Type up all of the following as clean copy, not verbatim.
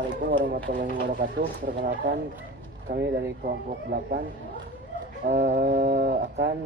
Assalamualaikum warahmatullahi wabarakatuh. Perkenalkan, kami dari kelompok 8 akan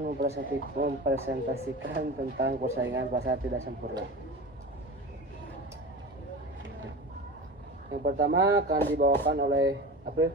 mempresentasikan tentang persaingan pasar tidak sempurna. Yang pertama akan dibawakan oleh April.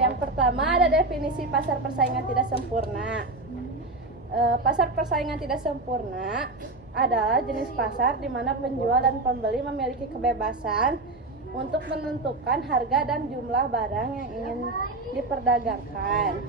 Yang pertama ada definisi pasar persaingan tidak sempurna. Pasar persaingan tidak sempurna adalah jenis pasar di mana penjual dan pembeli memiliki kebebasan untuk menentukan harga dan jumlah barang yang ingin diperdagangkan.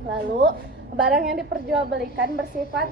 Lalu, barang yang diperjualbelikan bersifat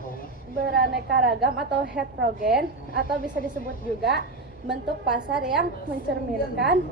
beraneka ragam atau heterogen, atau bisa disebut juga bentuk pasar yang mencerminkan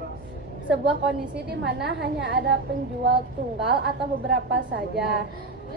sebuah kondisi di mana hanya ada penjual tunggal atau beberapa saja.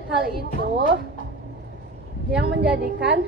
Hal itu yang menjadikan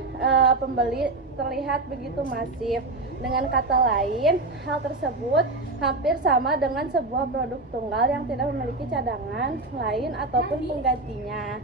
pembeli terlihat begitu masif. Dengan kata lain, hal tersebut hampir sama dengan sebuah produk tunggal yang tidak memiliki cadangan lain ataupun penggantinya.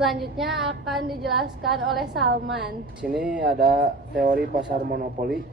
Selanjutnya akan dijelaskan oleh Salman. Di sini ada teori pasar monopoli.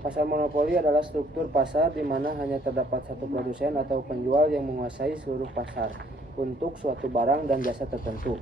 Pasar monopoli adalah struktur pasar di mana hanya terdapat satu produsen atau penjual yang menguasai seluruh pasar untuk suatu barang dan jasa tertentu.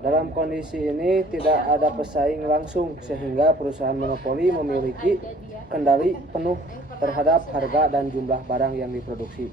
Dalam kondisi ini tidak ada pesaing langsung sehingga perusahaan monopoli memiliki kendali penuh terhadap harga dan jumlah barang yang diproduksi.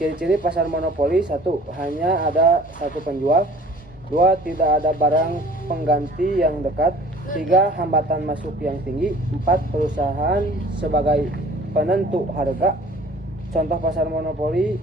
Ciri-ciri pasar monopoli: 1. Hanya ada satu penjual. 2. Tidak ada barang pengganti yang dekat. 3. Hambatan masuk yang tinggi. 4. Perusahaan sebagai penentu harga. Contoh pasar monopoli,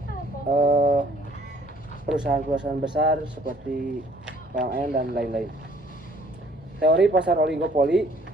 perusahaan-perusahaan besar seperti PLN dan lain-lain. Teori pasar oligopoli.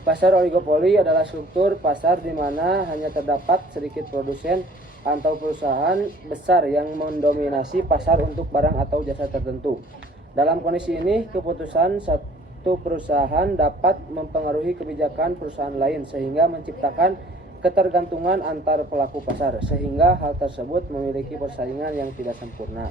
Pasar oligopoli adalah struktur pasar di mana hanya terdapat sedikit produsen atau perusahaan besar yang mendominasi pasar untuk barang atau jasa tertentu. Dalam kondisi ini, keputusan satu perusahaan dapat mempengaruhi kebijakan perusahaan lain sehingga menciptakan ketergantungan antar pelaku pasar, sehingga hal tersebut memiliki persaingan yang tidak sempurna.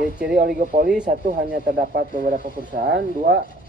Ciri-ciri oligopoli: 1. Hanya terdapat beberapa perusahaan. 2.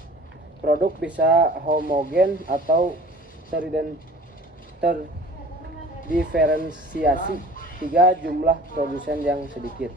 Produk bisa homogen atau terdiferensiasi. 3. Jumlah produsen yang sedikit.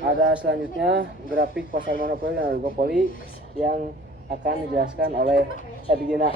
Ada selanjutnya grafik pasar monopoli dan oligopoli yang akan dijelaskan oleh Edgina.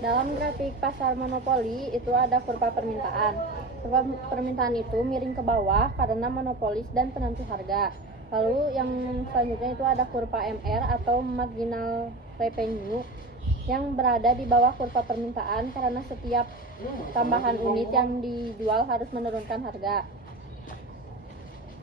Dalam grafik pasar monopoli itu ada kurva permintaan. Kurva permintaan itu miring ke bawah karena monopolis dan penentu harga. Lalu yang selanjutnya itu ada kurva MR atau marginal revenue yang berada di bawah kurva permintaan karena setiap tambahan unit yang dijual harus menurunkan harga.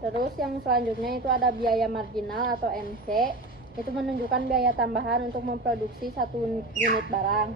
Terus yang selanjutnya itu ada biaya marginal atau MC, itu menunjukkan biaya tambahan untuk memproduksi satu unit barang.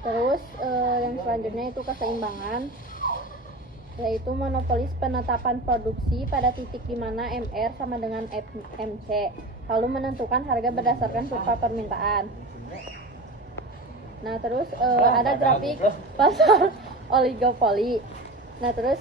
Terus yang selanjutnya itu keseimbangan, yaitu monopolis penetapan produksi pada titik di mana MR sama dengan MC, lalu menentukan harga berdasarkan kurva permintaan. Nah terus ada grafik pasar oligopoli. Nah terus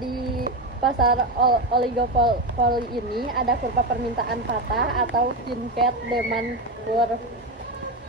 di pasar oligopoli ini ada kurva permintaan patah atau Kincaid demand curve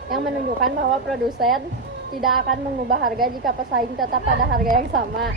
yang menunjukkan bahwa produsen tidak akan mengubah harga jika pesaing tetap pada harga yang sama.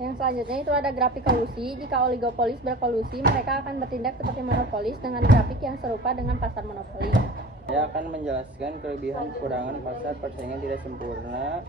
Yang selanjutnya itu ada grafik kolusi. Jika oligopolis berkolusi, mereka akan bertindak seperti monopolis dengan grafik yang serupa dengan pasar monopoli. Saya akan menjelaskan kelebihan kekurangan pasar persaingan tidak sempurna.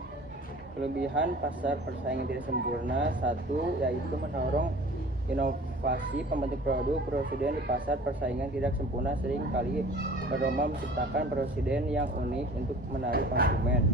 Kelebihan pasar persaingan tidak sempurna: 1. Yaitu mendorong inovasi pembentuk produk. Presiden di pasar persaingan tidak sempurna sering kali berlomba menciptakan presiden yang unik untuk menarik konsumen,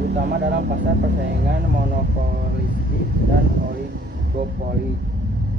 terutama dalam pasar persaingan monopolistik dan oligopoli.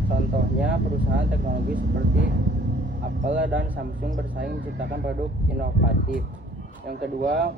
Contohnya, perusahaan teknologi seperti Apple dan Samsung bersaing menciptakan produk inovatif. Yang kedua,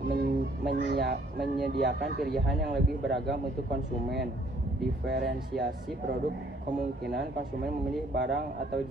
menyediakan pilihan yang lebih beragam untuk konsumen. Diferensiasi produk: kemungkinan konsumen memilih barang atau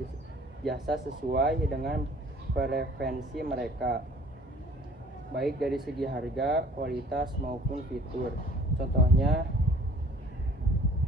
jasa sesuai dengan preferensi mereka, baik dari segi harga, kualitas, maupun fitur. Contohnya,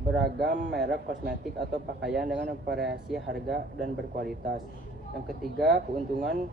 beragam merek kosmetik atau pakaian dengan variasi harga dan berkualitas. Yang ketiga, keuntungan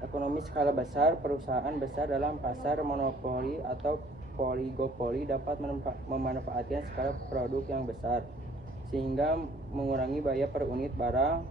Ekonomi skala besar, perusahaan besar dalam pasar monopoli atau oligopoli dapat memanfaatkan skala produk yang besar sehingga mengurangi biaya per unit barang.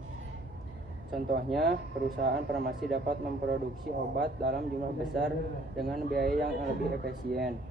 Contohnya, perusahaan farmasi dapat memproduksi obat dalam jumlah besar dengan biaya yang lebih efisien.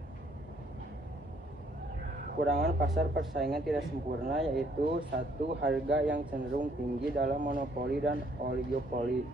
Kekurangan pasar persaingan tidak sempurna yaitu satu, harga yang cenderung tinggi dalam monopoli dan oligopoli.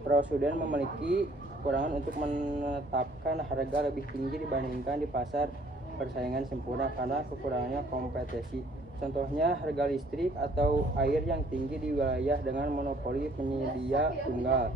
Produsen memiliki kekurangan untuk menetapkan harga lebih tinggi dibandingkan di pasar persaingan sempurna karena kekurangannya kompetisi. Contohnya, harga listrik atau air yang tinggi di wilayah dengan monopoli penyedia tunggal.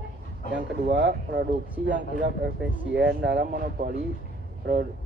Yang kedua, produksi yang tidak efisien dalam monopoli.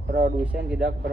Produsen tidak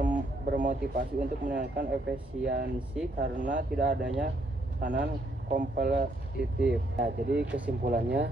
bermotivasi untuk meningkatkan efisiensi karena tidak adanya tekanan kompetitif. Nah, jadi kesimpulannya,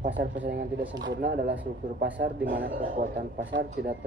pasar persaingan tidak sempurna adalah struktur pasar di mana kekuatan pasar tidak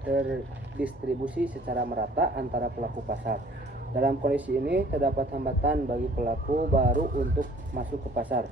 terdistribusi secara merata antara pelaku pasar. Dalam kondisi ini, terdapat hambatan bagi pelaku baru untuk masuk ke pasar.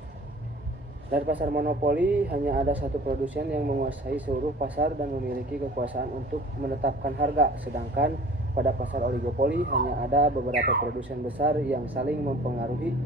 Dari pasar monopoli, hanya ada satu produsen yang menguasai seluruh pasar dan memiliki kekuasaan untuk menetapkan harga, sedangkan pada pasar oligopoli hanya ada beberapa produsen besar yang saling mempengaruhi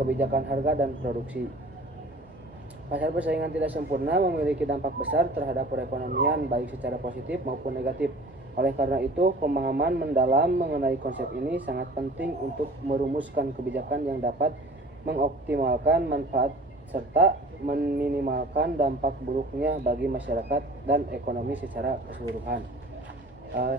kebijakan harga dan produksi. Pasar persaingan tidak sempurna memiliki dampak besar terhadap perekonomian baik secara positif maupun negatif. Oleh karena itu, pemahaman mendalam mengenai konsep ini sangat penting untuk merumuskan kebijakan yang dapat mengoptimalkan manfaat serta meminimalkan dampak buruknya bagi masyarakat dan ekonomi secara keseluruhan.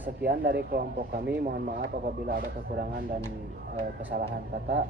Sekian dari kelompok kami, mohon maaf apabila ada kekurangan dan kesalahan kata.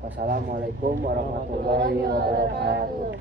Wassalamualaikum warahmatullahi wabarakatuh.